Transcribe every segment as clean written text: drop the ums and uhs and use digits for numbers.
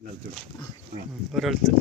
ஒரு எழுத்து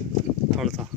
அவ்வளோதான்.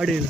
அடியில்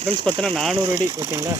ஃப்ரெண்ட்ஸ் பார்த்தீங்கன்னா 400 அடி ஓகேங்களா.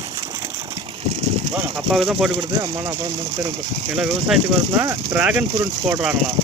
அப்பாவுக்கு தான் போட்டு கொடுத்து அம்மாலாம் அப்பா 3 பேரும் எல்லாம் விவசாயத்துக்கு வரதுனா ட்ராகன் ஃப்ரூட்ஸ் போடுறாங்களாம்.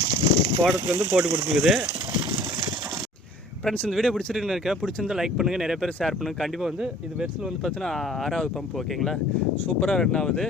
போடுறதுக்கு வந்து போட்டு கொடுத்துருக்குது. ஃப்ரெண்ட்ஸ் இந்த வீடியோ பிடிச்சிருக்குன்னு இருக்கேன். பிடிச்சிருந்தா லைக் பண்ணுங்கள், நிறைய பேர் ஷேர் பண்ணுங்கள். கண்டிப்பாக வந்து இது வெர்ஸில் வந்து பார்த்தீங்கன்னா 6வது பம்ப் ஓகேங்களா. சூப்பராக ரன் ஆகுது.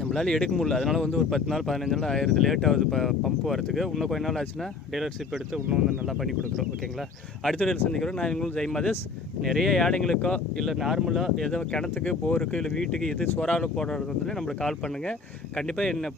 நம்மளால் எடுக்க முடியல, அதனால் வந்து ஒரு 10 நாள் 15 நாள் ஆயிடுது, லேட் ஆகுது பம்ப் வரதுக்கு. இன்னும் கொஞ்ச நாள் ஆச்சுன்னா டீலர்ஷிப் எடுத்து இன்னும் வந்து நல்லா பண்ணி கொடுக்குறோம் ஓகேங்களா. அடுத்த டீலர் சந்திக்கிறோம். நான் உங்களுக்கு ஜெய் மதேஷ். நிறைய ஏழைங்களுக்கோ இல்லை நார்மலாக ஏதோ கிணத்துக்கு போருக்கு இல்லை வீட்டுக்கு எது சொராவில் போடுறது வந்து நம்மளுக்கு கால் பண்ணுங்கள். கண்டிப்பாக என்ன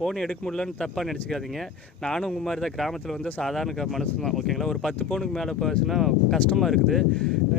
போன் எடுக்க முடியலன்னு தப்பாக நினச்சிக்காதீங்க. நானும் உங்கள் மாதிரி தான் கிராமத்தில் வந்து சாதாரண மனசு தான் ஓகேங்களா. ஒரு 10 பவுனுக்கு மேலே போச்சுன்னா கஷ்டமாக இருக்குது.